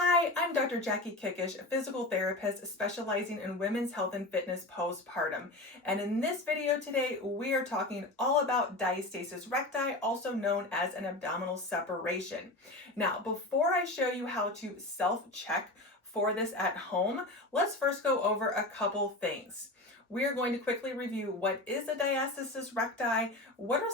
Hi, I'm Dr. Jackie Kickish, a physical therapist specializing in women's health and fitness postpartum. And in this video today, we are talking all about diastasis recti, also known as an abdominal separation. Now, before I show you how to self-check for this at home, let's first go over a couple things. We are going to quickly review what is a diastasis recti, what are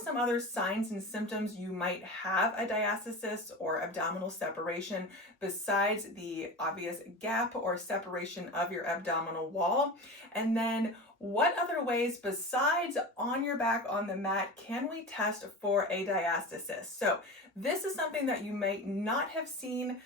some other signs and symptoms you might have a diastasis or abdominal separation besides the obvious gap or separation of your abdominal wall, and then what other ways besides on your back on the mat can we test for a diastasis. So this is something that you may not have seen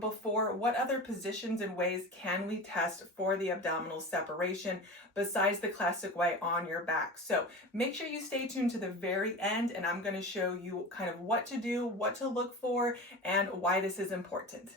before. What other positions and ways can we test for the abdominal separation besides the classic way on your back? So make sure you stay tuned to the very end, and I'm going to show you kind of what to do, what to look for, and why this is important.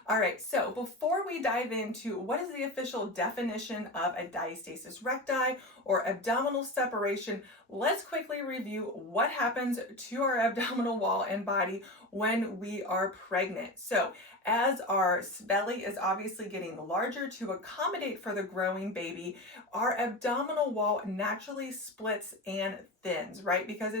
All right, so before we dive into what is the official definition of a diastasis recti or abdominal separation, let's quickly review what happens to our abdominal wall and body when we are pregnant. So as our belly is obviously getting larger to accommodate for the growing baby, our abdominal wall naturally splits and thins, right? Because it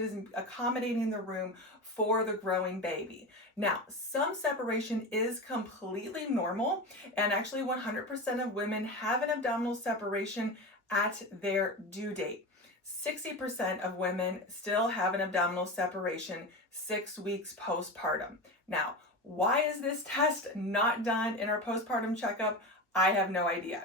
is accommodating the room for the growing baby. Now, some separation is completely normal, and actually 100% of women have an abdominal separation at their due date. 60% of women still have an abdominal separation 6 weeks postpartum. Now, why is this test not done in our postpartum checkup? I have no idea,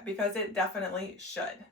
because it definitely should.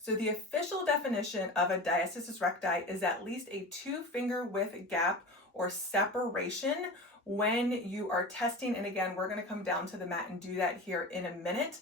So the official definition of a diastasis recti is at least a 2-finger width gap or separation when you are testing. And again, we're going to come down to the mat and do that here in a minute.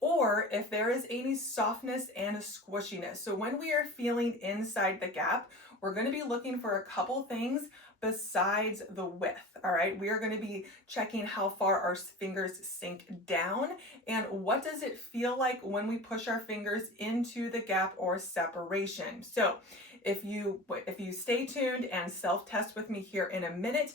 Or if there is any softness and squishiness. So when we are feeling inside the gap, we're going to be looking for a couple things besides the width. All right, we are going to be checking how far our fingers sink down and what does it feel like when we push our fingers into the gap or separation. So if you stay tuned and self-test with me here in a minute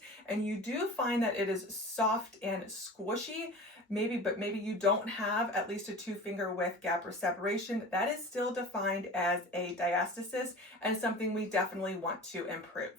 and you do find that it is soft and squishy, maybe you don't have at least a 2-finger width gap or separation, that is still defined as a diastasis and something we definitely want to improve.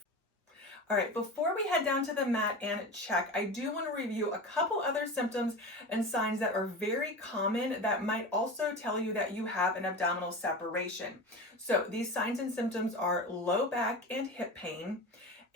All right, before we head down to the mat and check, I do want to review a couple other symptoms and signs that are very common that might also tell you that you have an abdominal separation. So these signs and symptoms are low back and hip pain.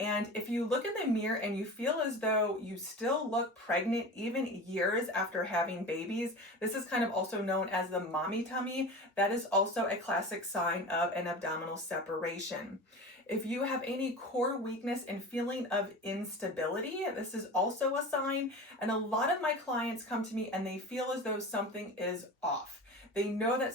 And if you look in the mirror and you feel as though you still look pregnant even years after having babies, this is kind of also known as the mommy tummy. That is also a classic sign of an abdominal separation. If you have any core weakness and feeling of instability, this is also a sign. And a lot of my clients come to me and they feel as though something is off. They know that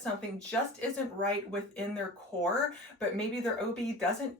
something just isn't right within their core, but maybe their OB doesn't,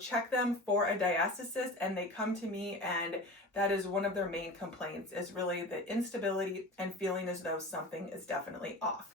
check them for a diastasis, and they come to me, and that is one of their main complaints, is really the instability and feeling as though something is definitely off.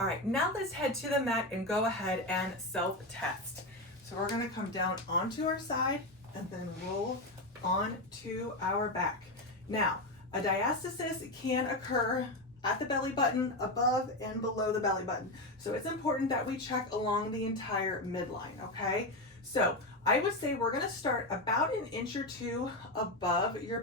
All right, now let's head to the mat and go ahead and self-test. So we're gonna come down onto our side and then roll onto our back. Now, a diastasis can occur at the belly button, above and below the belly button. So it's important that we check along the entire midline, okay? So I would say we're gonna start about 1 inch or 2 above your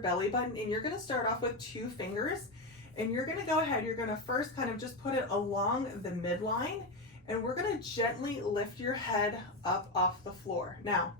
belly button, and you're gonna start off with 2 fingers, and you're gonna go ahead, you're gonna first kind of just put it along the midline, and we're gonna gently lift your head up off the floor. Now,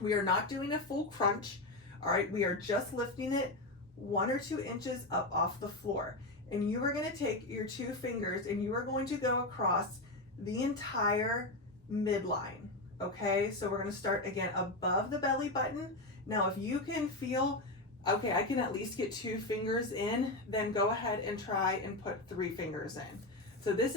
we are not doing a full crunch, all right? We are just lifting it 1 or 2 inches up off the floor. And you are going to take your 2 fingers and you are going to go across the entire midline, okay? So we're going to start again above the belly button. Now, if you can feel, okay, I can at least get 2 fingers in, then go ahead and try and put 3 fingers in. So this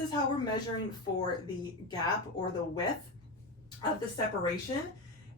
is how we're measuring for the gap or the width of the separation,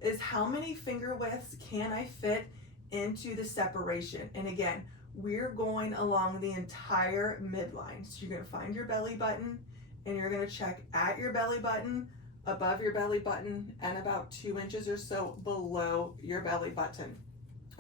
is how many finger widths can I fit into the separation. And again, we're going along the entire midline. So you're going to find your belly button and you're going to check at your belly button, above your belly button, and about 2 inches or so below your belly button.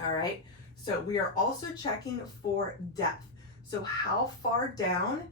All right. So we are also checking for depth. So how far down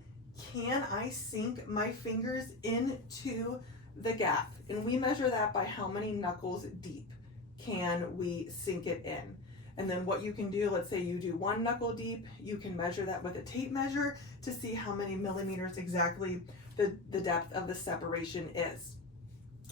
can I sink my fingers into the gap? And we measure that by how many knuckles deep can we sink it in. And then what you can do, let's say you do 1 knuckle deep, you can measure that with a tape measure to see how many millimeters exactly the depth of the separation is.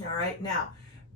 All right, now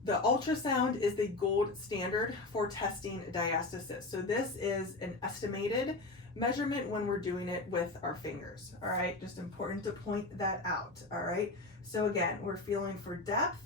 the ultrasound is the gold standard for testing diastasis. So this is an estimated measurement when we're doing it with our fingers. All right, just important to point that out. All right, so again, we're feeling for depth,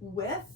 width,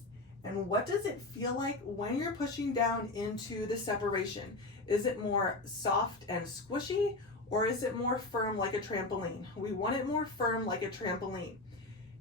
and what does it feel like when you're pushing down into the separation? Is it more soft and squishy, or is it more firm like a trampoline? We want it more firm like a trampoline.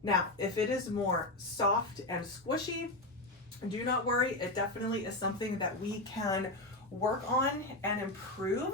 Now, if it is more soft and squishy, do not worry. It definitely is something that we can work on and improve.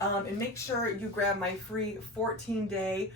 And make sure you grab my free 14-day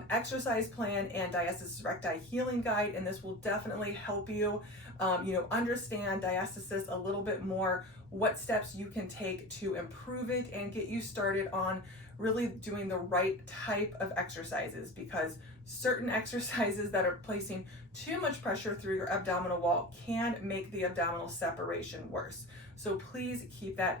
exercise plan and diastasis recti healing guide, and this will definitely help you, understand diastasis a little bit more, what steps you can take to improve it and get you started on really doing the right type of exercises, because certain exercises that are placing too much pressure through your abdominal wall can make the abdominal separation worse. So please keep that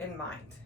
in mind.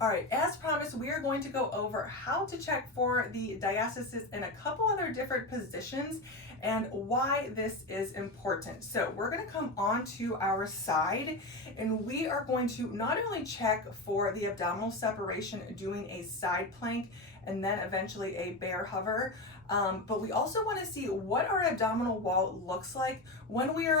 All right, as promised, we are going to go over how to check for the diastasis in a couple other different positions and why this is important. So we're going to come onto our side, and we are going to not only check for the abdominal separation doing a side plank and then eventually a bear hover, but we also want to see what our abdominal wall looks like when we are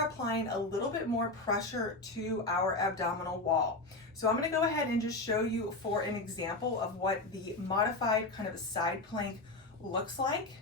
applying a little bit more pressure to our abdominal wall. So I'm going to go ahead and just show you for an example of what the modified kind of side plank looks like.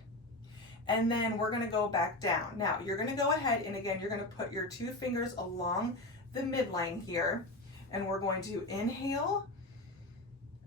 And then we're going to go back down. Now you're going to go ahead and again, you're going to put your 2 fingers along the midline here, and we're going to inhale,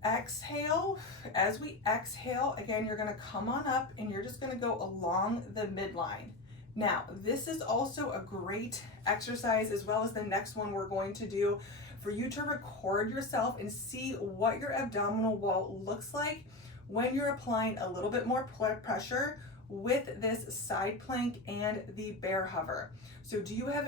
exhale. As we exhale, again, you're going to come on up and you're just going to go along the midline. Now, this is also a great exercise, as well as the next one we're going to do, for you to record yourself and see what your abdominal wall looks like when you're applying a little bit more pressure with this side plank and the bear hover. So do you have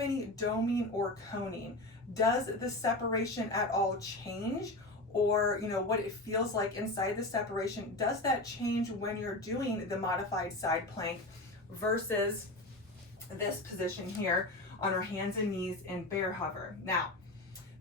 any doming or coning? Does the separation at all change? Or what it feels like inside the separation, does that change when you're doing the modified side plank versus this position here on our hands and knees in bear hover? Now,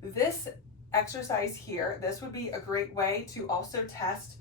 this exercise here, this would be a great way to also test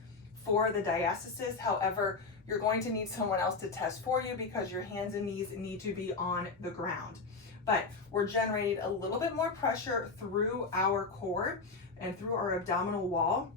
for the diastasis. However, you're going to need someone else to test for you because your hands and knees need to be on the ground. But we're generating a little bit more pressure through our core and through our abdominal wall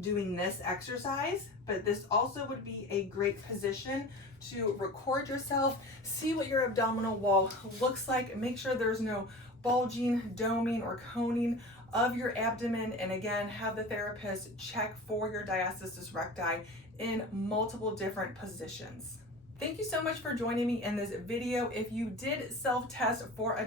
doing this exercise, but this also would be a great position to record yourself, see what your abdominal wall looks like, and make sure there's no bulging, doming, or coning of your abdomen, and again, have the therapist check for your diastasis recti in multiple different positions. Thank you so much for joining me in this video. If you did self-test for a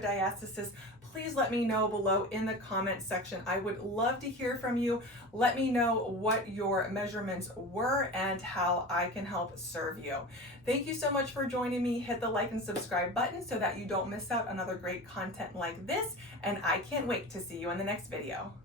diastasis, please let me know below in the comment section. I would love to hear from you. Let me know what your measurements were and how I can help serve you. Thank you so much for joining me. Hit the like and subscribe button so that you don't miss out on other great content like this, and I can't wait to see you in the next video.